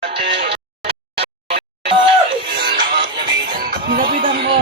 Nilapitan ko.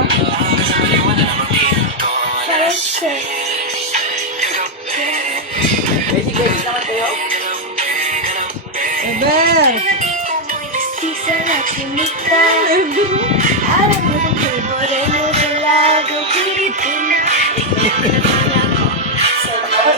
Eber!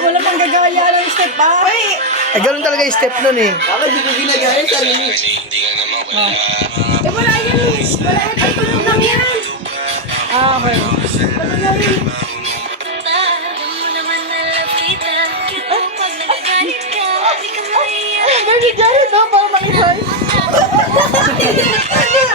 Wala pang gagaya ng step pa. Ganun talaga yung step nun eh. Ako di ko ginagaya sarili. Wala yan eh. Wala yan. Ay, tulog lang yan. Okay. Tulog lang yan. Baby Jared, no? Para makisay.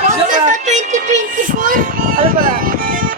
Basta sa 2024. Ano pala?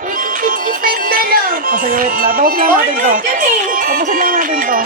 2025 na lang. Sige, wait lang. Tapusin lang natin to. Yan eh. Tapusin lang natin to.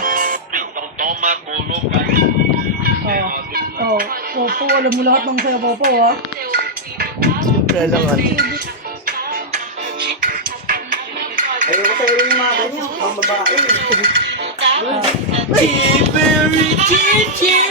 Popo, alam mo lahat ng sayo, Popo, ha? Siyempre lang ano. Ayoko sa yung mga ganyan. Mga babae.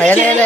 Ayan.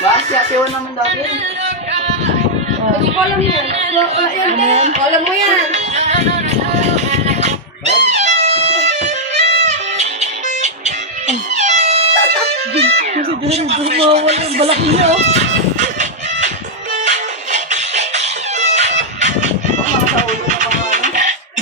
Ba, siya naman dati. Hindi ko alam yan. Alam mo yan. Kasi Jared, mawawala yung balak niya, oh.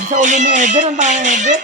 Sa ulo ni Eber, ang tanga ni Eber.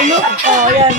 Ano? Yan.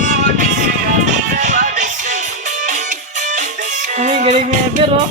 Ay, galing ni Eber, oh.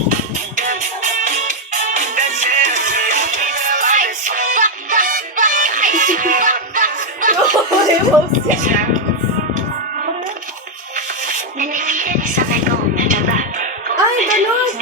Ay, ganon.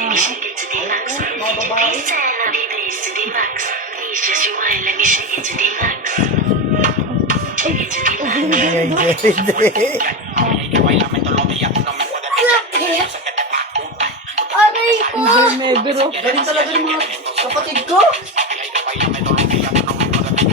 Aray ko. Ang galing ni Eber, oh. Galing talaga yung mga kapatid ko.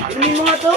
Ano yung mga to?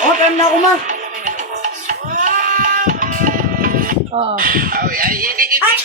Oh, time na ako, ma. Oo. Ay,